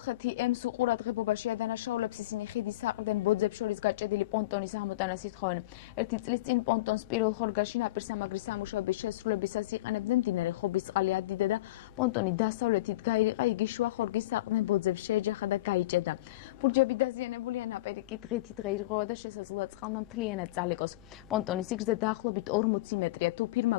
ხეთი ემს უყურადღებობაში ადანაშაულებს ისინი ხიდის საყრდენ ბოძებს შორის გაჭედილი პონტონის ამოტანას ითხოვენ. ერთი წლის წინ პონტონს პირველ ხორგაში ნაპირსამაგრის სამუშაოების შესრულებისას იყენებდნენ მდინარე ხობისწყალი ადიდა და პონტონი დასავლეთით გაირიყა, იგი შუა ხორგის საყრდენ ბოძებს შეეჯახა და გაიჭედა. ბურჯები დაზიანებულია, ნაპირი კი დღითი დღე ირღვევა და შესაძლოა წყალმა მთლიანად წალიყოს. პონტონის სიგრძე დაახლოებით 40 მეტრია. თუ ფირმა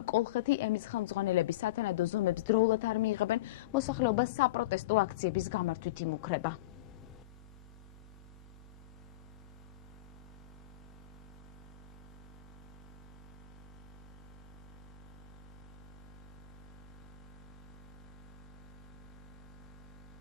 კოლხეთი ემის ხელმძღვანელები სათანადო ზომებს დროულად არ მიიღებენ, მოსახლეობა საპროტესტო აქციების გამართვით იმუქრება.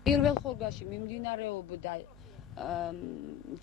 პირველ ხორგაში მიმდინარეობდა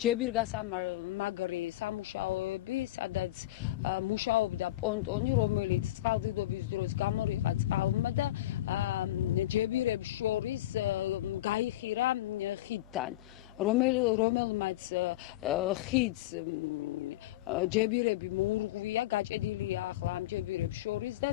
ჯებირგასამაგრი სამუშაოები, სადაც მუშაობდა პონტონი, რომელიც წყალდიდობის დროს გამორიყა წყალმა და ჯებირებს შორის გაიხირა ხიდთან, რომელმაც ხიდს ჯებირები მოურღვია, გაჭედილია ახლა ამ ჯებირებს შორის და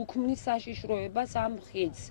უქმნის საშიშროებას ამ ხიდს.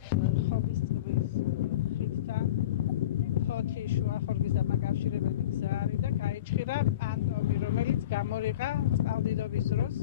შუა ხორგის დამაკავშირებელი გზა არის და გაიჭირა პანტომი, რომელიც გამორიყა წყალდიდობის დროს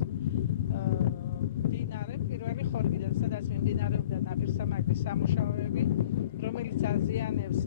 მდინარე პირველი ხორგიდან, სადაც მიმდინარეობდა ნაპირსამაგრის სამუშაოები, რომელიც აზიანებს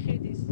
ხიდის.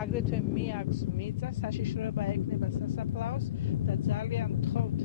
აგრეთვე მიაქვს მიწა, საშიშროება ექნება სასაფლაოს და ძალიან ვთხოვთ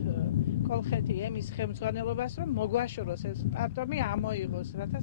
კოლხეთი ემის ხელმძღვანელობას, რომ მოგვაშოროს ეს პანტომი ამოიღოს, რათა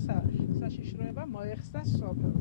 საშიშროება მოეხსნა სოფელს.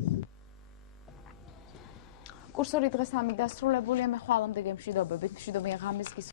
კურსორი დღეს ამით დასრულებულია, მე ხვალამდე გემშვიდობებით. მშვიდობიან ღამეს,